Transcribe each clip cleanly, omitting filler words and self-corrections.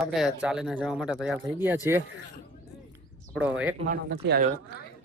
આપણે ચાલીને જવા માટે તૈયાર થઈ ગયા છીએ. આપણો એક માણસ નથી આવ્યો,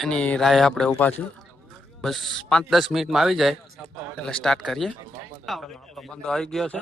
એની રાહે આપણે ઊભા છીએ. બસ 5-10 મિનિટમાં આવી જાય એટલે સ્ટાર્ટ કરીએ. આપણો બંદો આવી ગયો છે.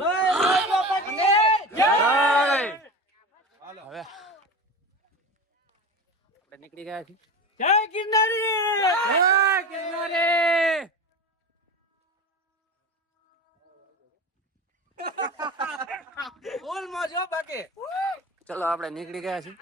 હવે આપણે નીકળી ગયા છીએ. જય ગિરનારી! જય ગિરનારી! ચલો આપણે નીકળી ગયા છીએ.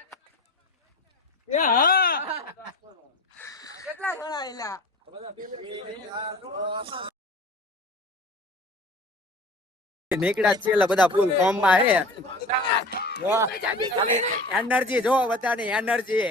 કેટલા જણા એલા નીકળ્યા છે એટલે બધા ફૂલ ફોર્મ માં હે. એનર્જી જો બધાની એનર્જી.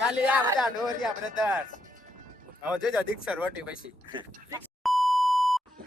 ખાલી આ બધા ડોરિયા બ્રધર્સ. હવે જોજો દીક્ષર રોટી પછી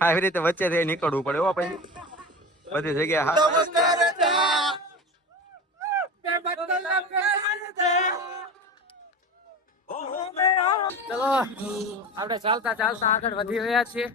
આવી રીતે વચ્ચે નીકળવું પડે. હો પછી બધી જગ્યાએ ચલો આપણે ચાલતા ચાલતા આગળ વધી રહ્યા છીએ.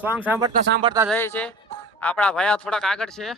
સોંગ સાંભળતા સાંભળતા જાય છે. આપણા ભાઈઓ થોડાક આગળ છે.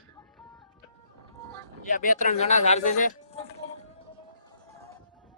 2-3 જણા ચાલશે છે.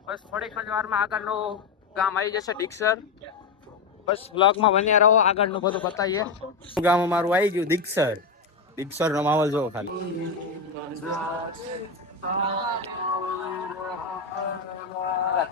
બસ થોડીક જ વારમાં આગળનું ગામ આવી જશે દીક્ષર. બસ બ્લોગમાં બન્યા રહો, આગળનું બધું બતાવીએ. ગામ અમારું આવી ગયું દીક્ષર. દીક્ષર નો માહોલ જોવો ખાલી.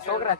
છોકરા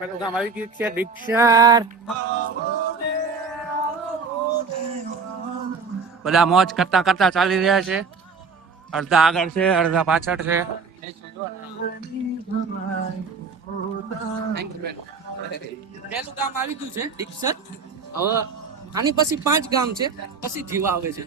પેલું ગામ આવી ગયું છે દીક્ષર. બધા મોજ કરતા કરતા ચાલી રહ્યા છે. અડધા આગળ છે, અડધા પાછળ છે. પેલું ગામ આવી ગયું છે દીક્ષર. હવે આની પછી 5 ગામ છે, પછી જીવા આવે છે.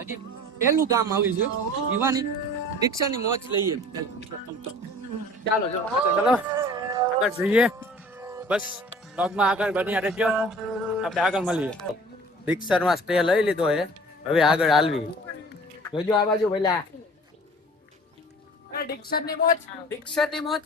હજી પેલું ગામ આવ્યું છે જીવાની. દીક્ષરની મોજ લઈએ. ચાલો ચલો આગળ જઈએ. બસ બ્લોગમાં આગળ બન્યા રહેજો. આપણે આગળ મળીએ. દીક્ષરમાં સ્ટે લઈ લીધો હે, હવે આગળ હાલવી. જોજો આ બાજુ પેલા દીક્ષરની મોજ, દીક્ષરની મોજ.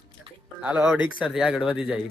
હાલો દીક્ષર થી આગળ વધી જાય.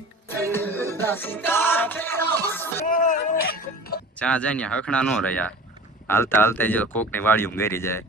ચા જાય ને હખણા નો રહ્યા. હાલતા હાલતા જો કોક ની વાડીયું ગેરી જાય.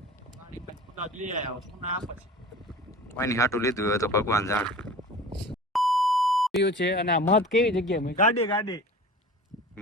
કોઈની હાટું લીધું હોય તો ભગવાન જાણે. છે અને આ મધ કેવી જગ્યાએ ગાડી ગાડી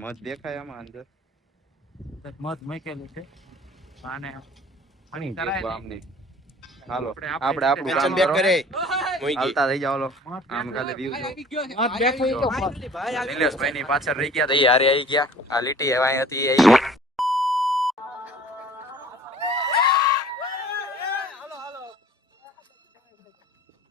મત દેખાય આમાં અંદર. મધ મૂકેલું છે. અને હાલો આપણે આપણું કામ બેક કરે. હાલતા થઈ જાવ. આમ કાલે વ્યૂ નિલેશભાઈ ની પાછળ રહી ગયા. તઈ હારે આવી ગયા. આ લીટી હવાઈ હતી એ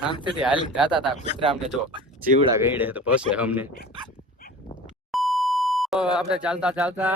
શાંતિથી હાલી જાતા હતા. કુતરા અમને જો જીવડા ગઈડે તો ભસે અમને. આપણે ચાલતા ચાલતા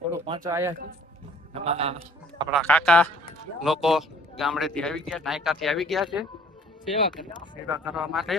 થોડું પહોંચવા આવ્યા. આપણા કાકા લોકો ગામડેથી આવી ગયા, નાયકાથી આવી ગયા છે સેવા કરવા માટે.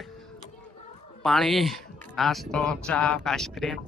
પાણી, નાસ્તો, ચા, આઈસ્ક્રીમ,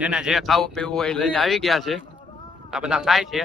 જેને જે ખાવું પીવું હોય લઈને આવી ગયા છે. આ બધા ખાય છે.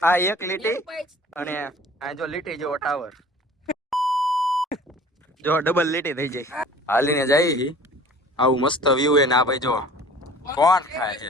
આ એક લીટી અને આ જો લીટી જેવો ટાવર જો ડબલ લીટી થઈ જાય. હાલીને જાય છે. આવું મસ્ત વ્યૂ હે ને આ ભાઈ જો કોણ થાય છે.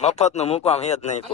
મફત નું મૂકવા જ નહીં.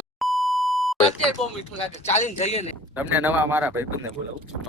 તમને નવા મારા ભાઈબંધ ને બોલાવું છું.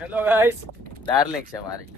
હેલો ગાઈસ, ડાર્લિંગ છે મારી.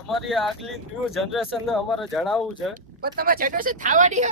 અમારી આગલી ન્યુ જનરેશન ને અમારે જણાવવું છે. પણ તમે જનરેશન થાવાડી હે.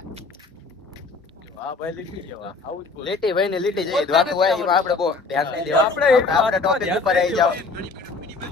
વાહ ભાઈ લીટી જેવા. આવું જ લીટી ભાઈ ને લીટી જઈ દ્વારકા હોય એમાં આપણે બહુ ધ્યાન નહીં દેવા. આપણે ટોપિક ઉપર આવી જાવ.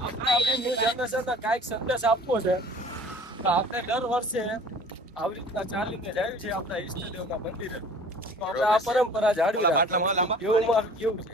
આપણે ન્યુ જનરેશન ને કાઈક સંદેશ આપવો છે. તો આપણે દર વર્ષે આવી રીતના ચાલીને જાય છે આપણા ઈષ્ટદેવના મંદિરે. તો આપણે આ પરંપરા જાળવી રાખીએ. એવું મારું કેવું છે.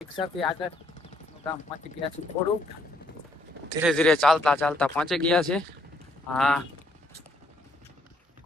રિક્ષાથી આગળ ગામ માંથી ગયા છે થોડું. ધીરે ધીરે ચાલતા ચાલતા પહોંચી ગયા છે. આ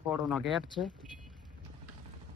ખોડોનો ગેટ છે,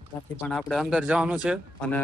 ત્યાંથી પણ આપણે અંદર જવાનું છે અને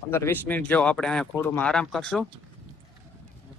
15-20 મિનિટ જેવો આપણે અહીંયા ખોડુમાં આરામ કરશું,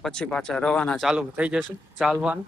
પછી પાછા રવાના ચાલુ થઈ જશું ચાલવાનું.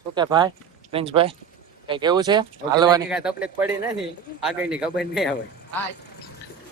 શું કે ભાઈ પ્રિન્સભાઈ, કઈ કેવું છે? હાલવાની કઈ તકલીફ પડી નથી, આગળની ખબર નહીં હવે.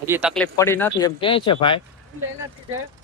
હજી તકલીફ પડી નથી એમ કે છે ભાઈ,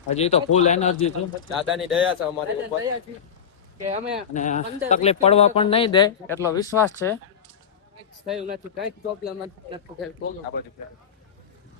હજી તો ફૂલ એનર્જી છે. દાદાની દયા છે અમારી ઉપર. અને તકલીફ પડવા પણ નહીં દે એટલો વિશ્વાસ છે.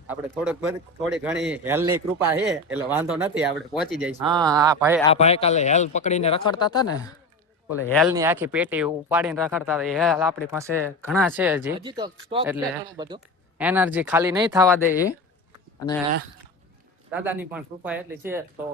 આપણે થોડી ઘણી હેલ્થની કૃપા છે એટલે વાંધો નથી, આપણે પહોંચી જઈશું. હા, આ ભાઈ કાલે હેલ પકડીને રખડતા હતા ને, બોલે હેલ ની આખી પેટી ઉપાડીને રખડતા હતા. હેલ આપણી પાસે ઘણા છે હજી, એટલે એનર્જી ખાલી નહીં થવા દે એ. અને દાદાની પણ કૃપા એટલી છે તો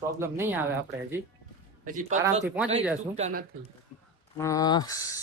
પ્રોબ્લેમ નહીં આવે. આપણે હજી આરામથી પહોંચી જશું.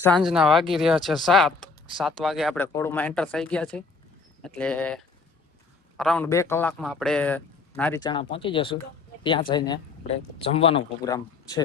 સાંજના વાગી રહ્યા છે 7 વાગે આપણે ખોડુમાં એન્ટર થઈ ગયા છે, એટલે અરાઉન્ડ 2 કલાકમાં આપણે નારીચાણા પહોંચી જશું. ત્યાં જઈને આપણે જમવાનો પ્રોગ્રામ છે.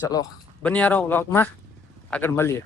ચલો બન્યા રહો વ્લોગમાં, આગળ મળીએ.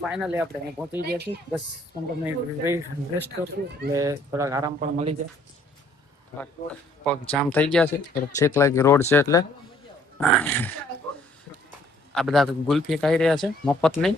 ફાઇનલી આપણે અહીં પહોંચી ગયા છીએ. 10-15 મિનિટ રેસ્ટ કરશું એટલે થોડાક આરામ પણ મળી જાય. પગ જામ થઈ ગયા છે, છેક લાગી રોડ છે એટલે. આ બધા ગુલ્ફી ખાઈ રહ્યા છે, મફત નહીં.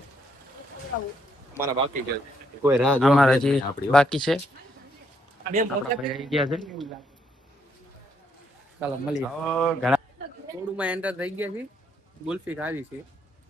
કોઈ રાહ અમારે હજી બાકી છે. આપણા ભાઈ આવી ગયા છે. ચાલો મળીએ. થોડુંમાં એન્ટર થઈ ગયા છે, ગુલ્ફી ખાવી છે.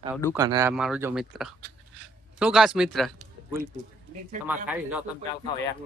આ દુકાન આ મારો જો મિત્ર. શું ખાસ મિત્ર? ગુલ્ફી તમારે ખાઈ લો, તમે ચાલ ખાઓ યાર.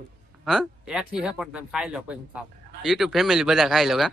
હા એકથી હે પણ તમે ખાઈ લો, પછી ખાઓ. યુટ્યુબ ફેમિલી બધા ખાઈ લો કા?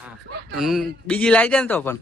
બીજી લાવી દે ને તો પણ.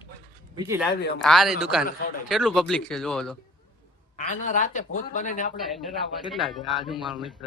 બીજી લાવી આ રે દુકાન કેટલું પબ્લિક છે જોવો તો. આના રાતે ભૂત બને ને આપણે ડરાવવા. કેટલા છે આ જો મારો મિત્ર.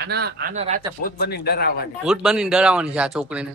આના રાતે ભૂત બનીને ડરાવવાની. ભૂત બનીને ડરાવવાની છે આ છોકરીને.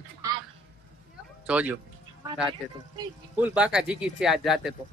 જોજો રાતે તો ફૂલ બાકા જીકી છે આજ રાતે તો.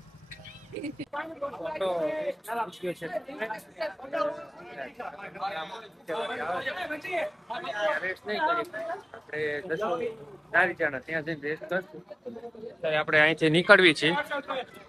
આપણે અહીંથી નીકળવી છે.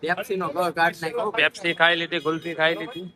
પેપ્સી નો ઘર કાઢ નાખ્યો. પેપ્સી ખાઈ લીધી, ગુલ્ફી ખાઈ લીધી.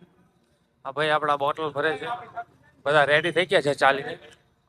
આ ભાઈ આપણા બોટલ ભરે છે. બધા રેડી થઈ ગયા છે ચાલીને.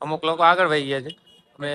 અમુક લોકો આગળ વહી ગયા છે. અમે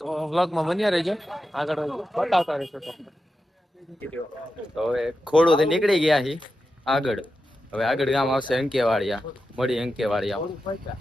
તો વ્લોગમાં બન્યા રહેજો, આગળ બતાવતા રહેશો. તો હવે ખોડું નીકળી ગયા છીએ આગળ. હવે આગળ ગામ આવશે અંકેવાડિયા. મળી અંકેવાડિયા.